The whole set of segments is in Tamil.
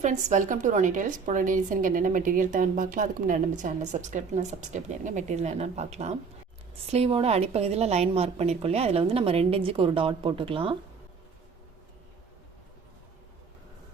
friends, welcome to Ronnie Tales. Product design என்ன மெட்டீரியல் தேவைன்னு பார்க்கலாம். அதுக்கு முன்னாடி நம்ம சேனலை சப்ஸ்கிரைப் பண்ணிடுங்க. மெட்டீரியல் என்னன்னு பார்க்கலாம். ஸ்லீவோட அடிப்பகுதியில் லைன் மார்க் பண்ணியிருக்கோம் இல்லையா, அதில் வந்து நம்ம 2 இன்ச்சுக்கு ஒரு டாட் போட்டுக்கலாம்.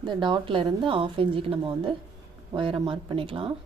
இந்த டாட்டில் இருந்து 1/2 இன்ச்சுக்கு நம்ம வந்து ஒயரை மார்க் பண்ணிக்கலாம்.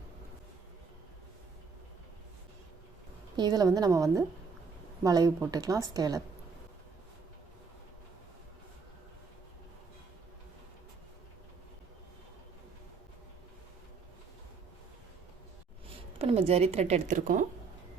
இதில் வந்து நம்ம வந்து வளைவு போட்டுக்கலாம் ஸ்கேலர். இப்போ நம்ம ஜரி த்ரெட் எடுத்துருக்கோம்.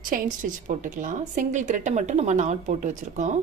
செயின் ஸ்டிச் போட்டுக்கலாம். சிங்கிள் த்ரெட்டை மட்டும் நம்ம நாட் போட்டு வச்சுருக்கோம்.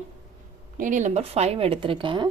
நீடில் நம்பர் 5 எடுத்திருக்கேன்.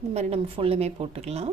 இந்த மாதிரி நம்ம ஃபுல்லுமே போட்டுக்கலாம்.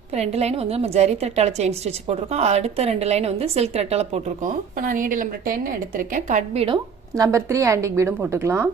இப்போ 2 லைன் வந்து நம்ம ஜரி த்ரெட்டால் செயின் ஸ்டிச் போட்டிருக்கோம். அடுத்த 2 லைன் வந்து சில்க் த்ரெட்டால் போட்டிருக்கோம். இப்போ நான் நீடில் நம்பர் 10 எடுத்திருக்கேன். கட் பீடும் நம்பர் 3 ஆன்டிக் பீடும் போட்டுக்கலாம்.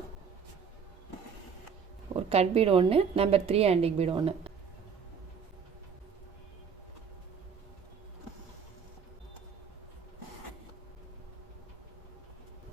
ஒரு கட் பீடு ஒன்று, நம்பர் 3 ஆன்டிக் பீடு ஒன்று.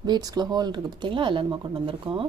பீட்ஸ்குள்ள ஹோல் இருக்குது பார்த்தீங்களா, அதில் நம்ம கொண்டு வந்திருக்கோம்.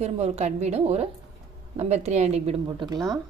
திரும்ப ஒரு கட் பீடும் ஒரு நம்பர் 3 ஆன்டிக் பீடும் போட்டுக்கலாம்.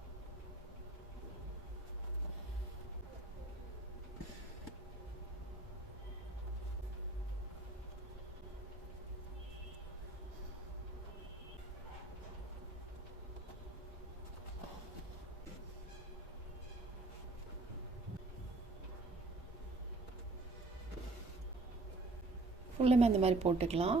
ஃபுல்லுமே அந்த மாதிரி போட்டுக்கலாம்.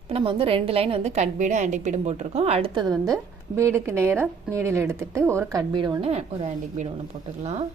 இப்போ நம்ம வந்து 2 லைன் வந்து கட் பீடும் ஆன்டிக் பீடும் போட்டிருக்கோம். அடுத்தது வந்து பீடுக்கு நேராக நீடில் எடுத்துகிட்டு ஒரு கட் பீடு ஒன்று ஒரு ஆன்டிக் பீடு ஒன்று போட்டுக்கலாம்.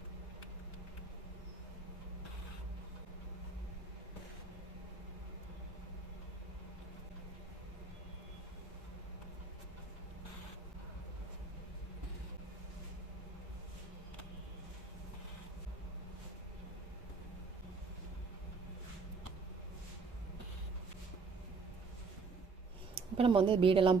இப்போ நம்ம வந்து பீடெல்லாம்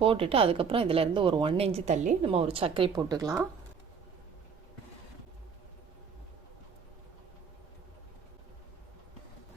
போட்டுட்டு அதுக்கப்புறம் இதிலேருந்து ஒரு 1 இன்ச்சு தள்ளி நம்ம ஒரு சக்கரை போட்டுக்கலாம்.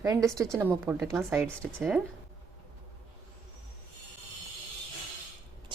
ரெண்டு ஸ்டிச்சு நம்ம போட்டுக்கலாம், சைடு ஸ்டிச்சு.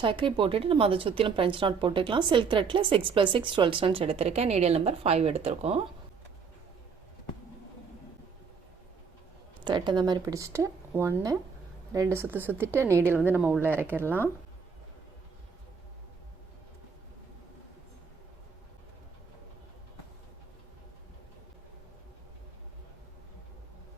சக்கரை போட்டுட்டு நம்ம அதை சுற்றிலும் ஃப்ரெஞ்ச் நாட் போட்டுக்கலாம். சில்க் த்ரெட்டில் 6 + 6 12 ஸ்டன்ஸ் எடுத்திருக்கேன். நீடில் நம்பர் 5 எடுத்திருக்கோம். த்ரெட் இந்த மாதிரி பிடிச்சிட்டு 1 2 சுற்றிட்டு நீடில் வந்து நம்ம உள்ளே இறக்கிடலாம்.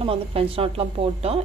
நம்ம வந்து ஃப்ரெஞ்ச் நாட்லாம் போட்டோம்.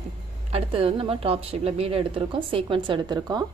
அடுத்தது வந்து நம்ம டாப் ஷேப்பில் பீடு எடுத்திருக்கோம், சீக்வன்ஸ் எடுத்திருக்கோம்.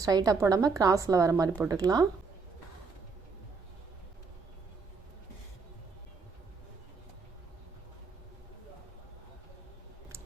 ஸ்ட்ரைட்டாக போடாமல் கிராஸில் வர மாதிரி போட்டுக்கலாம்.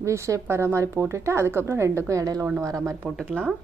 வி ஷேப் வர மாதிரி போட்டுட்டு அதுக்கப்புறம் ரெண்டுக்கும் இடையில ஒன்று வர மாதிரி போட்டுக்கலாம்.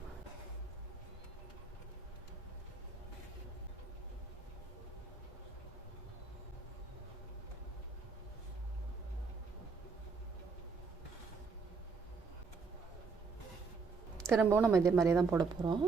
திரும்பவும் நம்ம இதே மாதிரியே தான் போட போகிறோம்.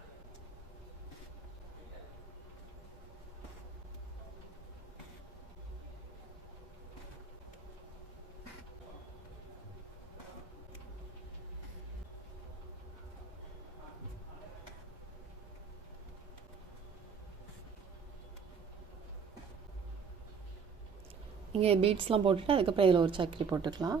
இங்கே பீட்ஸ்லாம் போட்டுட்டு அதுக்கப்புறம் இதில் ஒரு சக்கரி போட்டுக்கலாம்.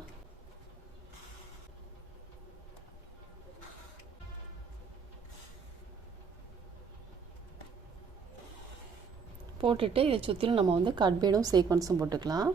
போட்டுட்டு இதை சுற்றிலும் நம்ம வந்து கட் பீடும் சீக்வன்ஸும் போட்டுக்கலாம்.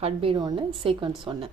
கட் பீடு ஒன்று, சீக்வன்ஸ் ஒன்று.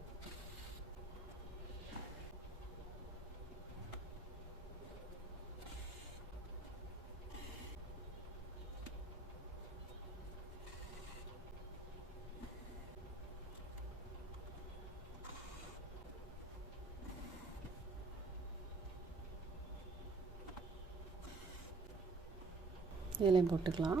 இதெல்லாம் போட்டுக்கலாம்.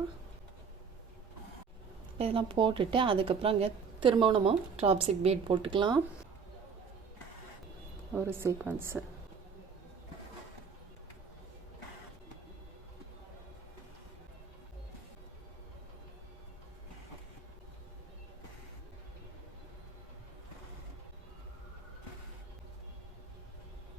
இதெல்லாம் போட்டுட்டு அதுக்கப்புறம் இங்கே திரும்பவும் நம்ம ட்ராப்ஸ்டிக் பீட் போட்டுக்கலாம். ஒரு சீக்வன்ஸு.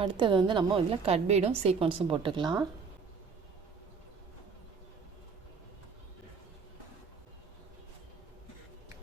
அடுத்தது வந்து நம்ம இதில் கட் பீடும் சீக்வன்ஸும் போட்டுக்கலாம்.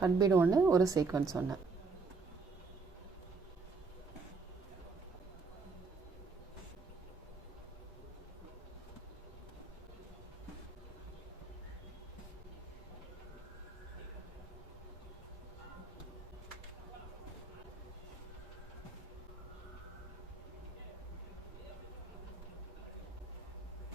கட் பீடு ஒன்று, ஒரு சீக்வன்ஸ் ஒன்று.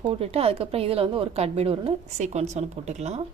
போட்டுட்டு அதுக்கப்புறம் இதில் வந்து ஒரு கட் பீடு ஒரு சீக்வன்ஸ் ஒன்று போட்டுக்கலாம்.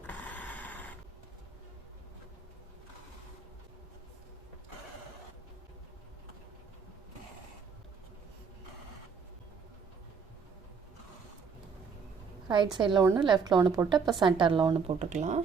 ரைட் சைடில் ஒன்று, லெஃப்டில் ஒன்று போட்டு இப்போ சென்டரில் ஒன்று போட்டுக்கலாம்.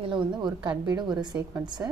இதில் வந்து ஒரு கட் பீடு ஒரு சீக்வன்ஸு.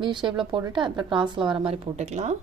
வி ஷேப்பில் போட்டுட்டு அப்புறம் கிராஸில் வர மாதிரி போட்டுக்கலாம்.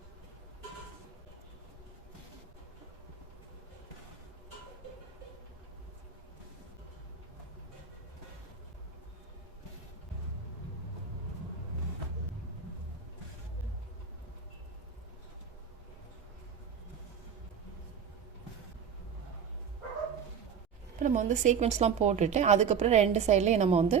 இப்போ நம்ம வந்து சீக்வென்ஸ்லாம் போட்டுட்டு அதுக்கப்புறம் 2 சைட்லேயும் நம்ம வந்து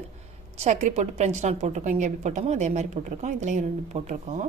சக்கரி போட்டு ஃப்ரெஞ்ச் நாட் போட்டிருக்கோம். இங்கே எப்படி போட்டோமோ அதே மாதிரி போட்டிருக்கோம். இதுலேயும் 2 போட்டிருக்கோம்.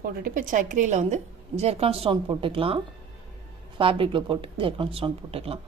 போட்டுட்டு இப்போ சக்கரியில் வந்து ஜெர்கான் ஸ்டோன் போட்டுக்கலாம். ஃபேப்ரிக்கில் போட்டு ஜெர்கான் ஸ்டோன் போட்டுக்கலாம்.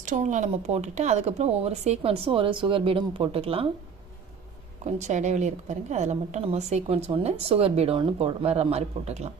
ஸ்டோன்லாம் நம்ம போட்டுட்டு அதுக்கப்புறம் ஒவ்வொரு சீக்வென்ஸும் ஒரு சுகர் பீடும் போட்டுக்கலாம். கொஞ்சம் இடைவெளி இருக்குது பாருங்கள், அதில் மட்டும் நம்ம சீக்வென்ஸ் ஒன்று சுகர் பீடு ஒன்று வர்ற மாதிரி போட்டுக்கலாம்.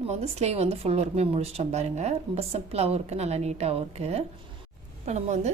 நம்ம வந்து ஸ்லீவ் வந்து ஃபுல் ஒர்க்குமே முடிச்சிட்டோம் பாருங்கள். ரொம்ப சிம்பிளாகவும் இருக்குது, நல்லா நீட்டாகவும் இருக்குது. இப்போ நம்ம வந்து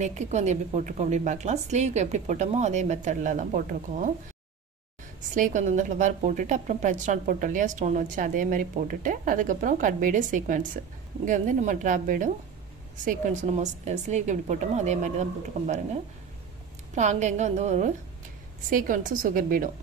நெக்குக்கு வந்து எப்படி போட்டிருக்கோம் அப்படின்னு பார்க்கலாம். ஸ்லீவுக்கு எப்படி போட்டோமோ அதே மெத்தடில் தான் போட்டிருக்கோம். ஸ்லீவ்க்கு வந்து இந்த ஃப்ளவர் போட்டுட்டு அப்புறம் ஃப்ரெஞ்ச் நாட் போட்டோம் இல்லையா, ஸ்டோன் வச்சு அதே மாதிரி போட்டுட்டு அதுக்கப்புறம் கட் பீடு சீக்வென்ஸு. இங்கே வந்து நம்ம ட்ராப் பீடும் சீக்வென்ஸ் நம்ம ஸ்லீவ்க்கு எப்படி போட்டோமோ அதே மாதிரி தான் போட்டிருக்கோம் பாருங்கள். அப்புறம் அங்கங்கே வந்து ஒரு சீக்வென்ஸும் சுகர் பீடும்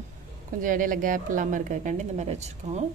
கொஞ்சம் இடையில கேப் இல்லாமல் இருக்கிறதுக்காண்டி இந்த மாதிரி வச்சுருக்கோம்.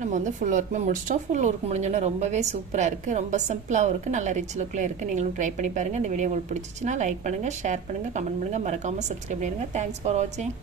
நம்ம வந்து ஃபுல் ஒர்க்குமே முடிச்சிட்டோம். ஃபுல் ஒர்க் முடிஞ்சோன்னா ரொம்பவே சூப்பராக இருக்குது, ரொம்ப சிம்பிளாகவும் இருக்குது, நல்ல ரிச் லுக்கில் இருக்குது. நீங்களும் ட்ரை பண்ணி பாருங்கள். இந்த வீடியோ உங்களுக்கு பிடிச்சிச்சின்னா லைக் பண்ணுங்கள், ஷேர் பண்ணுங்கள், கமெண்ட் பண்ணுங்கள், மறக்காமல் சப்ஸ்கிரைப் பண்ணிடுங்க. தேங்க்ஸ் ஃபார் வாட்சிங்.